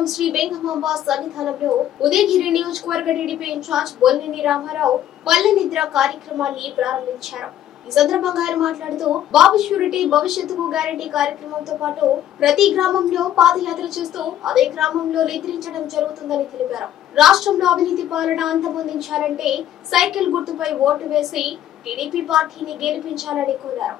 నియోజకవర్గం శ్రీ వెంగమాంబ సన్నిధానంలో ఉదయగిరి నియోజకవర్గ టీడీపీ ఇన్ఛార్జ్ బొల్లినేని రామారావు పల్లె నిద్ర కార్యక్రమాన్ని ప్రారంభించారు. ఈ సందర్భంగా ఆయన మాట్లాడుతూ బాబు ష్యూరిటీ భవిష్యత్తుకు గ్యారంటీ కార్యక్రమంతో పాటు ప్రతి గ్రామంలో పాదయాత్ర చేస్తూ అదే గ్రామంలో నిద్రించడం జరుగుతుందని తెలిపారు. రాష్ట్రంలో అవినీతి పాలన అంతమొందించాలంటే సైకిల్ గుర్తుపై ఓటు వేసి టీడీపీ పార్టీని గెలిపించాలని కోరారు.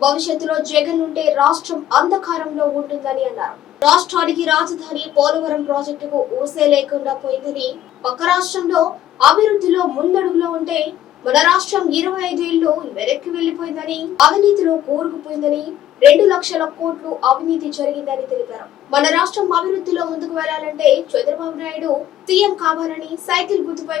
భవిష్యత్తులో జగన్ ఉంటే రాష్ట్రం అంధకారంలో ఉంటుందని అన్నారు. రాష్ట్రానికి రాజధాని పోలవరం ప్రాజెక్టుకు ఊసే లేకుండా పోయిందని, పక్క రాష్ట్రంలో అభివృద్ధిలో ముందడుగులో ఉంటే మన రాష్ట్రం 25 ఏళ్లు వెనక్కి వెళ్లిపోయిందని, అవినీతిలో కూరుకుపోయిందని, 2 లక్షల కోట్లు అవినీతి జరిగిందని తెలిపారు. మన రాష్ట్రం అభివృద్ధిలో ముందుకు వెళ్లాలంటే చంద్రబాబు నాయుడు సీఎం కావాలని, సైకిల్ గుర్తుపై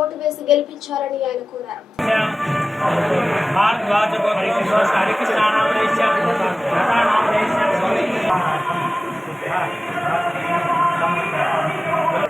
ఓటు వేసి గెలిపించాలని ఆయన కోరారు.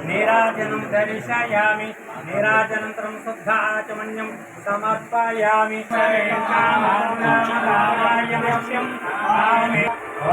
నీరాజనం దర్శయామి, నీరాజనంతరం శుద్ధాచమన్యం సమర్పయామి.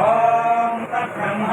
ఓం తద్బ్రహ్మ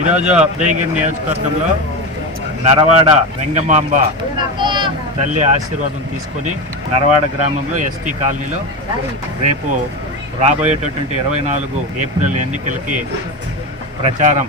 ఈరోజు ఉదయగిరి నియోజకవర్గంలో నరవాడ వెంగమాంబ తల్లి ఆశీర్వాదం తీసుకొని నరవాడ గ్రామంలో ఎస్టీ కాలనీలో రేపు రాబోయేటటువంటి 24 ఏప్రిల్ ఎన్నికలకి ప్రచారం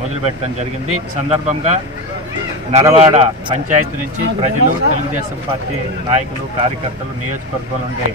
మొదలుపెట్టడం జరిగింది. ఈ సందర్భంగా నరవాడ పంచాయతీ నుంచి ప్రజలు, తెలుగుదేశం పార్టీ నాయకులు, కార్యకర్తలు, నియోజకవర్గంలో ఉండే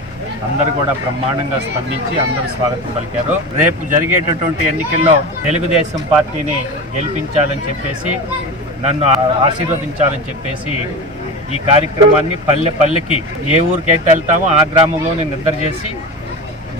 అందరూ కూడా బ్రహ్మాండంగా స్పందించి అందరూ స్వాగతం పలికారు. రేపు జరిగేటటువంటి ఎన్నికల్లో తెలుగుదేశం పార్టీని గెలిపించాలని చెప్పేసి, నన్ను ఆశీర్వదించాలని చెప్పేసి ఈ కార్యక్రమాన్ని పల్లె పల్లెకి ఏ ఊరికైతే వెళ్తామో ఆ గ్రామంలోనే నిద్ర చేసి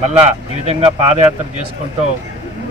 మళ్ళా ఈ విధంగా పాదయాత్ర చేసుకుంటూ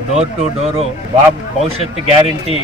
డోర్ టు డోరు బాబు భవిష్యత్తు గ్యారంటీ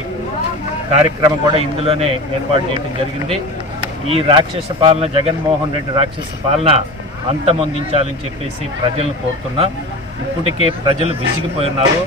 కార్యక్రమం కూడా ఇందులోనే ఏర్పాటు చేయడం జరిగింది. ఈ రాక్షస పాలన, జగన్మోహన్ రెడ్డి రాక్షస పాలన అంతమొందించాలని చెప్పేసి ప్రజలను కోరుతున్నా. ఇప్పటికే ప్రజలు విసిగిపోయినారు.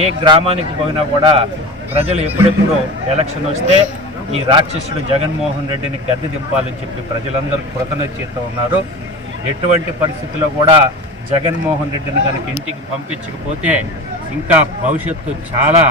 ఏ గ్రామానికి పోయినా కూడా ప్రజలు ఎప్పుడెప్పుడు ఎలక్షన్ వస్తే ఈ రాక్షసుడు జగన్మోహన్ రెడ్డిని గద్దె దింపాలని చెప్పి ప్రజలందరూ కృతజ్ఞతతో ఉన్నారు. ఎటువంటి పరిస్థితుల్లో కూడా జగన్మోహన్ రెడ్డిని కనుక ఇంటికి పంపించకపోతే ఇంకా భవిష్యత్తు చాలా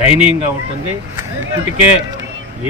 దయనీయంగా ఉంటుంది. ఇప్పటికే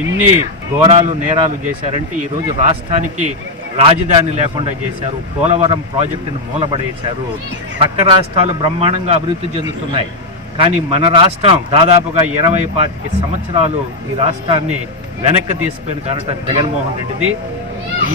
ఎన్ని ఘోరాలు, నేరాలు చేశారంటే ఈరోజు రాష్ట్రానికి రాజధాని లేకుండా చేశారు. పోలవరం ప్రాజెక్టును మూలబడేశారు. పక్క రాష్ట్రాలు బ్రహ్మాండంగా అభివృద్ధి చెందుతున్నాయి. కానీ మన రాష్ట్రం దాదాపుగా 20-25 సంవత్సరాలు ఈ రాష్ట్రాన్ని వెనక్కి తీసుకుని ఘనత జగన్మోహన్ రెడ్డిది.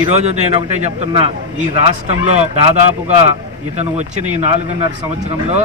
ఈరోజు నేను ఒకటే చెప్తున్నా, ఈ రాష్ట్రంలో దాదాపుగా ఇతను వచ్చిన ఈ 4.5 సంవత్సరంలో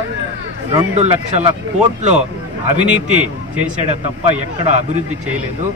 2 లక్షల కోట్లు అవినీతి చేసాడే తప్ప ఎక్కడ అభివృద్ధి చేయలేదు.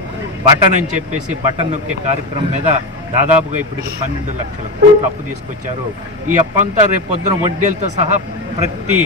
బటన్ అని చెప్పేసి బటన్ నొక్కే కార్యక్రమం మీద దాదాపుగా ఇప్పటికి 12 లక్షల కోట్లు అప్పు తీసుకొచ్చారు. ఈ అప్పంతా రేపు పొద్దున వడ్డీలతో సహా ప్రతి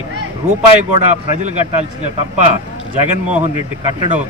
రూపాయి కూడా ప్రజలు కట్టాల్సిందే తప్ప జగన్మోహన్ రెడ్డి కట్టడం.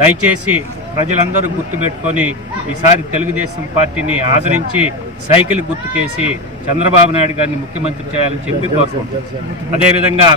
దయచేసి ప్రజలందరూ గుర్తుపెట్టుకొని ఈసారి తెలుగుదేశం పార్టీని ఆదరించి సైకిల్ గుర్తుకేసి చంద్రబాబు నాయుడు గారిని ముఖ్యమంత్రి చేయాలని చెప్పి కోరుకుంటున్నాం. అదేవిధంగా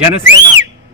జనసేన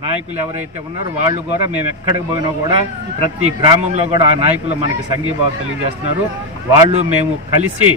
నాయకులు ఎవరైతే ఉన్నారో వాళ్ళు కూడా మేము ఎక్కడికి పోయినా కూడా ప్రతి గ్రామంలో కూడా ఆ నాయకులు మనకి సంఘీభావం తెలియజేస్తున్నారు. వాళ్ళు మేము కలిసి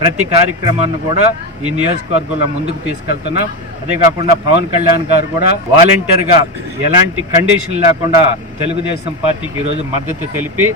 ప్రతి కార్యక్రమాన్ని కూడా ఈ నియోజకవర్గంలో ముందుకు తీసుకెళ్తున్నాం. అదే కాకుండా పవన్ కళ్యాణ్ గారు కూడా వాలంటీర్గా ఎలాంటి కండిషన్ లేకుండా తెలుగుదేశం పార్టీకి ఈరోజు మద్దతు తెలిపి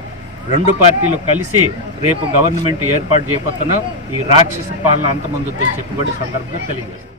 2 పార్టీలు కలిసి రేపు గవర్నమెంట్ ఏర్పాటు చేయబోతున్నాం. ఈ రాక్షస పాలన అంతమందుతో చెప్పి కూడా సందర్భంగా తెలియజేస్తాం.